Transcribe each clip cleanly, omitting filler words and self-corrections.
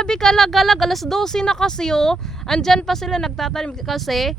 grabe kalagalag, alas 12 na kasi oh. Andyan pa sila nagtatanim kasi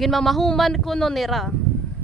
ginmamahuman ko no nira.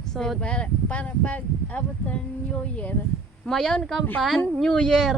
So para pag abot ng New Year. mayon kampan New Year.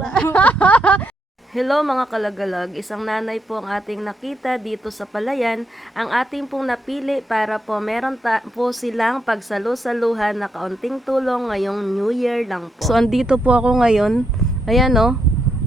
Hello mga kalagalag, isang nanay po ang ating nakita dito sa palayan. Ang ating pong napili para po meron po silang pagsalu-saluhan na kaunting tulong ngayong New Year lang po. So andito po ako ngayon, ayan oh.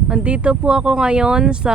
Andito po ako ngayon sa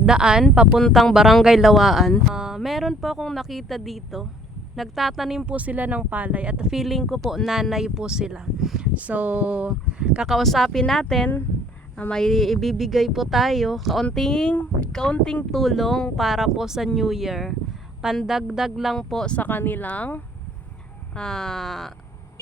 daan papuntang Barangay Lawaan. Meron po akong nakita dito. Nagtatanim po sila ng palay at feeling ko po nanay po sila. So kakausapin natin. May ibibigay po tayo kaunting tulong para po sa New Year. Pandagdag lang po sa kanilang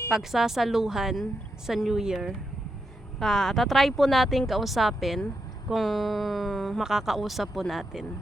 pagsasaluhan sa New Year. Tatry po natin kausapin kung makakausap po natin.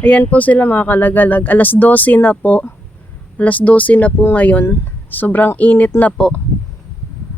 Ayan po sila mga kalagalag. Alas 12 na po. Alas 12 na po ngayon. Sobrang init na po.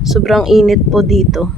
Sobrang init po dito.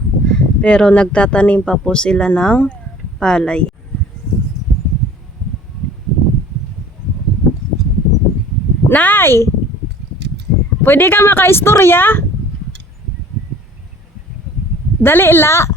Pero nagtatanim pa po sila ng palay. Nay! Pwede ka maka-istorya? Dali la.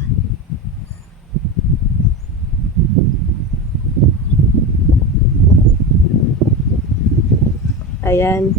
Ayan.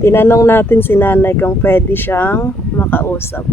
Tinanong natin si nanay kung pwede siyang makausap.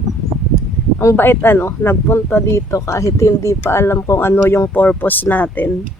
Ang bait nagpunta dito kahit hindi pa alam kung ano yung purpose natin.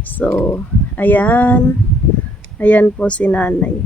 So, ayan. Ayan po si nanay.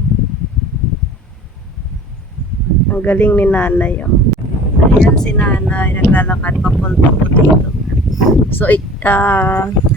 Ang galing ni nanay. Oh. Ayan si nanay, naglalakad papunta po dito. So,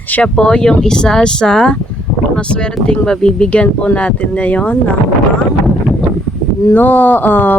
siya po yung isa sa maswerteng mabibigyan po natin ngayon ng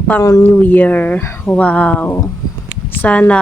pang New Year. Wow. Sana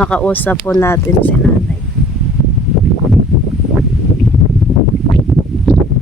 makausap po natin si nanay.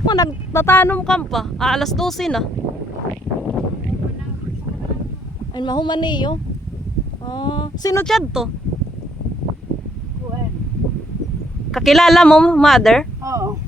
Nagtatanom ka pa. Alas 12 na. Ay mahuman niyo. Sino chad to? Kakilala mo, mother? Oo.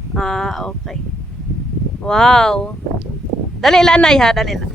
Okay. Wow. Dali lang, nay, ha? Dali lang.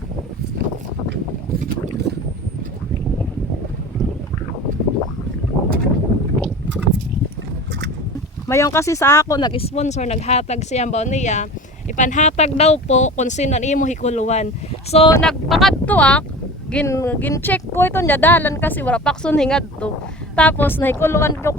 Mayon kasi sa ako, nag-sponsor, naghatag siya ba niya. Ipanhatag daw po kung sino imo hikuluan. So, nagpakadtuak, gin-check ko ito niya, dalan kasi wala pakson hingad to. Tapos, nahikuluan ko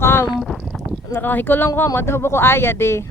nakahikulang ko, madhubo ko ayad eh.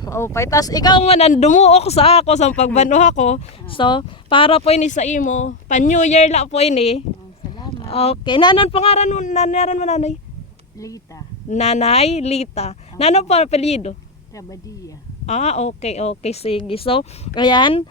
Tapos ikaw man, dumuok sa ako sa pagbanuha ko. So, para po ini sa imo, pan New Year la po ini. Salamat. Okay, nanon pangaran mo, nanay? Lita. Nanay Lita. Nanon po apelyido? Trabadia. Okay, sige. So, ayan,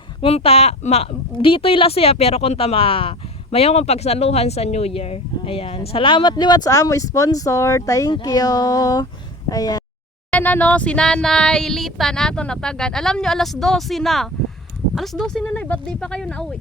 dito ila siya, pero kunta mayong kong pagsaluhan sa New Year. Ayan, salamat liwat sa amo sponsor. Thank you. Ayan. Si Nanay Lita nato natagad. Alam nyo, alas 12 na. Alas 12 na, ba't di pa kayo nauwi?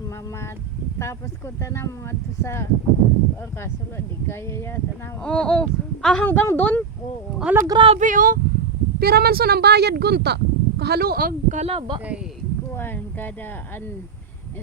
Mama, tapos ko na mga to sa kasula, di kaya yata na. Oo. Hanggang doon? Oo. Ala, grabe oh. Pira man so ng bayad gunta. Kahaluag, kalaba. Kay kuan kadaan.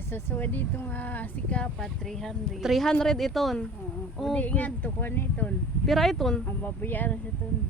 Sa dito nga sikapa 300. 300 iton. Oo. Uli nga to kuan iton. Pira iton? Ang babayaran sa iton.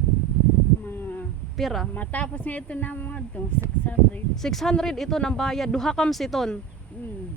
Pira. Matapos nga ito na mga itong 600. 600 ito ng bayad. Duha kam siton. Mm.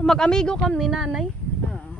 Mag-amigo kam ni nanay.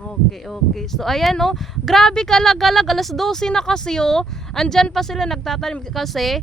Oo. Okay. So ayan oh. Grabe kalagalag. Alas 12 na kasi oh. Andyan pa sila nagtatanim kasi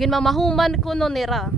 ginmamahuman ko no nira.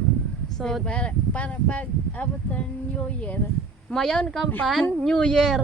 So para pag abot ng New Year. mayon kampan New Year.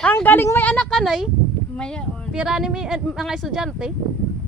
Ang galing, may anak ka nay. Mayaon. Pira ni mga estudyante.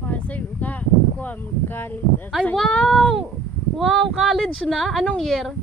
Masay ka kuan college. Ay wow. Wow, college na. Anong year?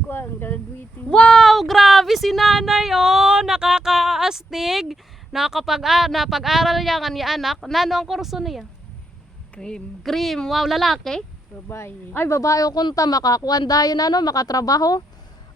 Kuan graduating. Wow, grabe si nanay oh. Nakakaastig. Napag-aral niya nga ni anak. Nano ang kurso niya? Cream. Wow, lalaki? Babae. Ay, babae o kunta, makakuan dayon makatrabaho.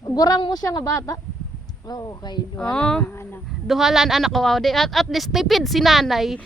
Gurang mo siya nga bata? Oo, kay Oh. duwala ng anak. Duhalan anak ko. Wow. At least tipid si nanay.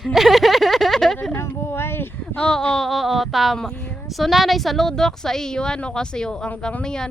Pero ng buhay. Oo, tama. Hirap. So nanay, saludok sa iyo ano kasi hanggang na yan.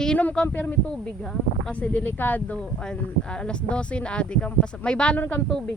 Iinom kang permi tubig ha. Kasi delikado. Alas 12 na adi kang may balon kang tubig.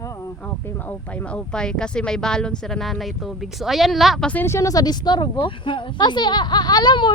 Oo. Okay, maupay. Kasi may balon si nanay tubig. So ayan la, pasensya na sa disturbo. Kasi alam mo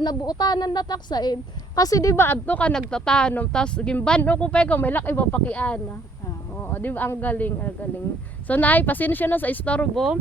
nabuutanan na taksain. Kasi di ba adto ka nagtatanom tas gimbando ko pa ko may laki papakiana. Oo, di ba ang galing. So nay, pasensya na sa istorbo.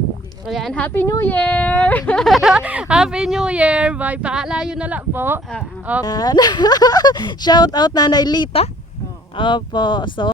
Ayan, Happy New Year. Happy New Year. Bye. Paalayo na lang po. Oo. Okay. Shout out Nanay Lita. Oo. Opo. So